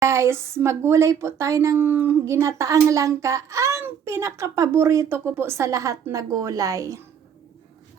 Guys, maggulay po tayo ng ginataang langka. Ang pinakapaborito ko po sa lahat na gulay.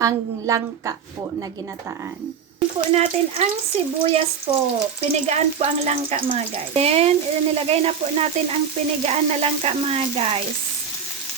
Ang langka po na ginataan. Po natin ang sibuyas po. Pinigaan po ang langka mga guys. Then, nilagay na po natin ang pinigaan na langka mga guys.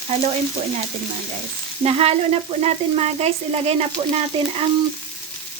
Haluin po natin mga guys. Nahalo na po natin mga guys. Ilagay na po natin ang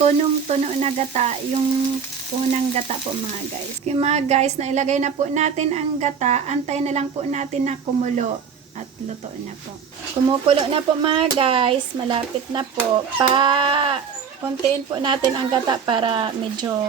tunong-tuno na gata. Yung unang gata po mga guys. Okay mga guys, na ilagay na po natin ang gata. Antay na lang po natin na kumulo. At luto na po. Kumukulo na po mga guys. Malapit na po. Kontiin po natin ang gata para medyo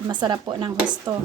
masarap po ng husto.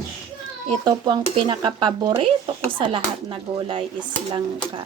Ito po ang pinaka-paborito ko sa lahat na gulay is langka.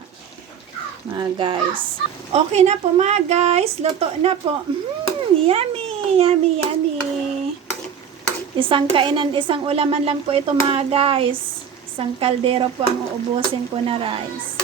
Mga guys. Okay na po mga guys. Luto na po. Yummy! Yummy, yummy! Isang kainan, isang ulaman lang po ito mga guys. Isang kaldero po ang uubusin ko na rice.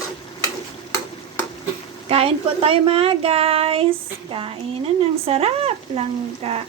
Kain po tayo mga guys. Kainan ng sarap langka.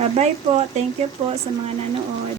Bye-bye po. Thank you po sa mga nanood.